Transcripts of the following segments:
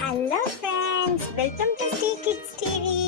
Hello friends, welcome to Sri kids TV.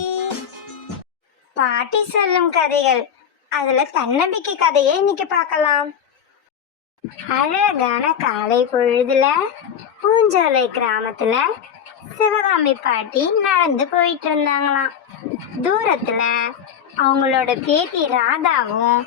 பாட்டி சொல்லும் கதைகள், அதுல தன்னம்பிக்கை கதையை இன்னைக்கு பார்க்கலாம். அழகான காலை பொழுதுல பூஞ்சோலை கிராமத்துல சிவகாமி பாட்டி நடந்து போயிட்டு இருந்தாங்களாம். தூரத்துல அவங்களோட பேத்தி ராதாவும்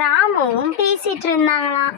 ராமுவும் பேசிட்டு இருந்தாங்களாம்.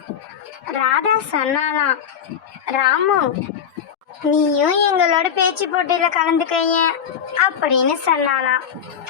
ராதா சொன்னாலாம், ராமு, நீயும் எங்களோட பேச்சு போட்டியில கலந்துக்கைய அப்படின்னு சொன்னாலாம்.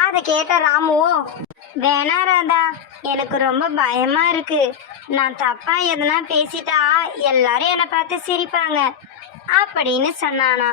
அதை கேட்ட ராமுவோ, வேணா ராதா, எனக்கு ரொம்ப பயமா இருக்கு. நான் தப்பா எதனா பேசிட்டா எல்லாரும் என்னை பார்த்து சிரிப்பாங்க அப்படின்னு சொன்னானா.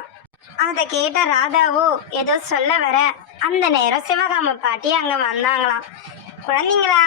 அதை கேட்ட ராதாவோ ஏதோ சொல்ல வர அந்த நேரம் சிவகாம பாட்டி அங்க வந்தாங்களாம். குழந்தைங்களா,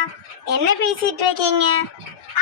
என்ன பேசிட்டு இருக்கீங்க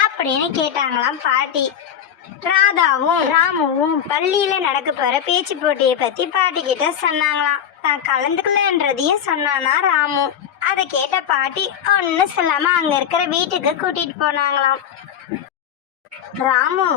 அப்படின்னு கேட்டாங்களாம் பாட்டி. ராதாவும் ராமுவும் பள்ளியில நடக்க போற பேச்சு போட்டியை பத்தி பாட்டி கிட்ட சொன்னாங்களாம். நான் கலந்துக்கலன்றதையும் சொன்னானா ராமு. அதை கேட்ட பாட்டி ஒன்னும் சொல்லாம அங்க இருக்கிற வீட்டுக்கு கூட்டிட்டு போனாங்களாம். ராமு,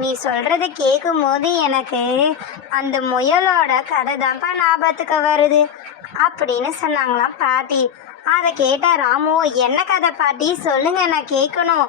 நீ சொல்றத கேட்கும் போது எனக்கு அந்த முயலோட கதை தான்ப்பா ஞாபகத்துக்கு வருது அப்படின்னு சொன்னாங்களாம் பாட்டி. அதை கேட்ட ராமு, என்ன கதை பாட்டி, சொல்லுங்க, நான் கேட்கணும்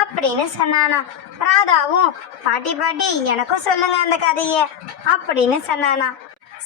அப்படின்னு சொன்னானா. ராதாவும், பாட்டி பாட்டி எனக்கும் சொல்லுங்க அந்த கதைய அப்படின்னு சொன்னானா.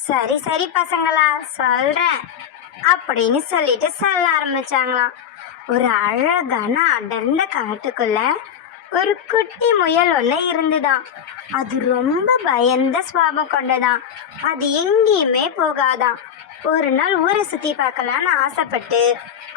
சரி சரி பசங்களா, சொல்றேன் அப்படின்னு சொல்லிட்டு சொல்ல ஆரம்பிச்சாங்களாம். ஒரு அழகான அடர்ந்த காட்டுக்குள்ள ஒரு குட்டி முயல் ஒன்று இருந்துதான். அது ரொம்ப பயந்த சுவாபம் கொண்டதான். அது எங்கேயுமே போகாதான். ஒரு நாள் ஊரை சுற்றி பார்க்கலான்னு ஆசைப்பட்டு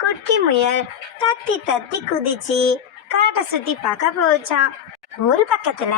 குட்டி முயல் தத்தி தத்தி குதிச்சு காட்டை சுற்றி பார்க்க போச்சான். ஒரு பக்கத்துல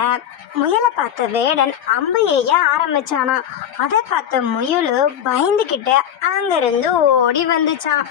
முயலை பார்த்த வேடன் அம்பு எய்ய ஆரம்பிச்சானா. அதை பார்த்த முயலு பயந்துகிட்டு அங்கிருந்து ஓடி வந்துச்சான்.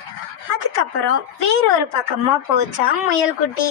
அதுக்கப்புறம் வேறொரு பக்கமா போச்சான் முயல் குட்டி.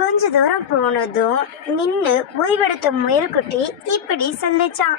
கொஞ்ச தூரம் போனதும் நின்று ஓய்வெடுத்த முயல் குட்டி இப்படி சொல்லிச்சான்,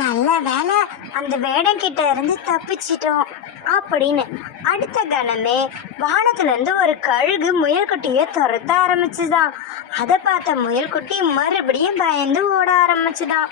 நல்ல வேலை, அந்த வேடம் கிட்ட இருந்து தப்பிச்சிட்டோம் அப்படின்னு. அடுத்த கணமே வானத்துல இருந்து ஒரு கழுகு முயல்குட்டியை துரத்த ஆரம்பிச்சுதான். அதை பார்த்த முயல்குட்டி மறுபடியும் பயந்து ஓட ஆரம்பிச்சுதான்.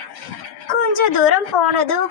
கொஞ்ச தூரம் போனதும்,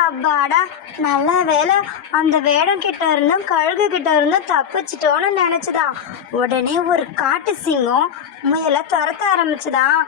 அப்பாடா, நல்ல வேலை, அந்த வேடம் கிட்ட இருந்தும் கழுகு கிட்ட இருந்தும் தப்பிச்சிட்டோன்னு நினைச்சுதான். உடனே ஒரு காட்டு சிங்கம் முயலை துரத்த ஆரம்பிச்சுதான்.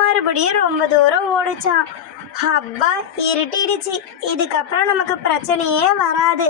மறுபடியும் ரொம்ப தூரம் ஓடிச்சான். அப்பா, இருட்டிடுச்சு, இதுக்கப்புறம் நமக்கு பிரச்சனையே வராது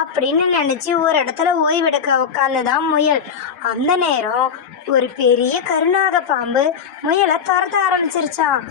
அப்படின்னு நினச்சி ஒரு இடத்துல ஓய்வெடுக்க உட்காந்துதான் முயல். அந்த நேரம் ஒரு பெரிய கருநாக பாம்பு முயலை துரத்த ஆரம்பிச்சிருச்சான்.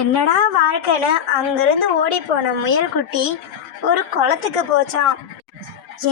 என்னடா வாழ்க்கைன்னு அங்கிருந்து ஓடி போன முயல் குட்டி ஒரு குளத்துக்கு போச்சான்.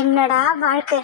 என்னடா வாழ்க்கை,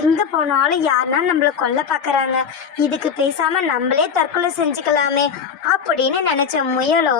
எங்கே போனாலும் யாருன்னா நம்மளை கொல்ல பார்க்குறாங்க, இதுக்கு பேசாமல் நம்மளே தற்கொலை செஞ்சுக்கலாமே அப்படின்னு நினச்ச முயலோ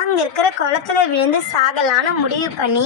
அங்கே இருக்கிற குளத்துல விழுந்து சாகலான்னு முடிவு பண்ணி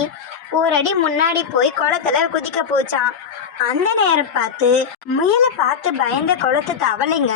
ஒரு அடி முன்னாடி போய் குளத்துல குதிக்க போச்சான். அந்த நேரம் பார்த்து முயலை பார்த்து பயந்த குளத்து தவளைங்க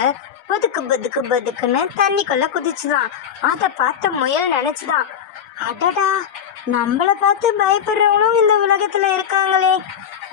பொதுக்கு பொதுக்கு பொதுக்குன்னு தண்ணிக்குள்ள குதிச்சுதான். அதை பார்த்த முயல் நினைச்சுதான், அடடா, நம்மளை பார்த்து பயப்படுறவங்களும் இந்த உலகத்துல இருக்காங்களே,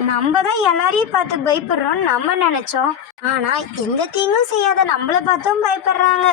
நம்ம தான் எல்லாரையும் பார்த்து பயப்படுறோம்னு நம்ம நினைச்சோம். ஆனா எந்த தீங்கும் செய்யாத நம்மளை பார்த்தும் பயப்படுறாங்க.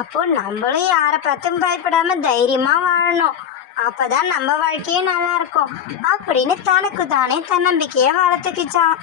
அப்போ நம்மளும் யாரை பார்த்தும் பயப்படாம தைரியமா வாழணும், அப்பதான் நம்ம வாழ்க்கையும் நல்லா இருக்கும் அப்படின்னு தனக்கு தானே தன்னம்பிக்கைய வளர்த்துக்கிச்சான்.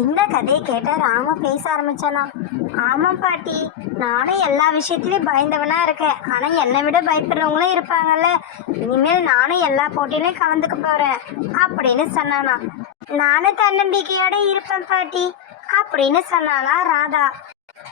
இந்த கதையை கேட்ட ராம பேச ஆரம்பிச்சானா. ஆமாம் பாட்டி, நானும் எல்லா விஷயத்திலயும் பயந்தவனா இருக்கேன். ஆனா என்னை விட பயப்படுறவங்களும் இருப்பாங்கல்ல, இனிமேல் நானும் எல்லா போட்டியிலையும் கலந்துக்க போறேன் அப்படின்னு சொன்னானா. நானும் தன்னம்பிக்கையோட இருப்பேன் பாட்டி அப்படின்னு சொன்னாலா ராதா.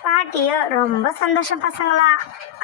பாட்டியோ, ரொம்ப சந்தோஷம் பசங்களா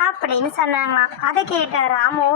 அப்படின்னு சொன்னாங்களாம். அதை கேட்ட ராமு,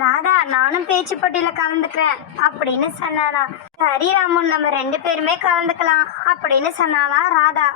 ராதா, நானும் பேச்சு போட்டியில கலந்துக்கிறேன் அப்படின்னு சொன்னானா. சரி ராமு, நம்ம 2 பேருமே கலந்துக்கலாம் அப்படின்னு சொன்னாலா ராதா.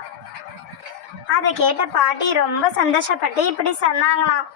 அதை கேட்ட பாட்டி ரொம்ப சந்தோஷப்பட்டு இப்படி சொன்னாங்களாம்,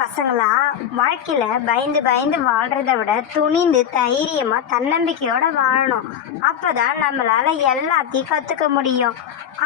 பசங்களா, வாழ்க்கையில பயந்து பயந்து வாழ்றத விட துணிந்து தைரியமா தன்னம்பிக்கையோட வாழணும், அப்பதான் நம்மளால எல்லாத்தையும் கத்துக்க முடியும்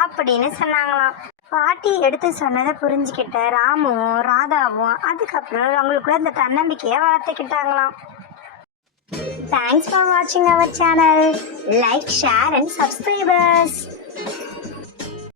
அப்படின்னு சொன்னாங்களாம். பாட்டி எடுத்து சொன்னதை புரிஞ்சுக்கிட்ட ராமுவும் ராதாவும் அதுக்கப்புறம் அவங்களுக்குள்ள இந்த தன்னம்பிக்கையை வளர்த்துக்கிட்டாங்களாம். தேங்க்ஸ் ஃபார் வாட்சிங் our channel. Like, share and subscribers.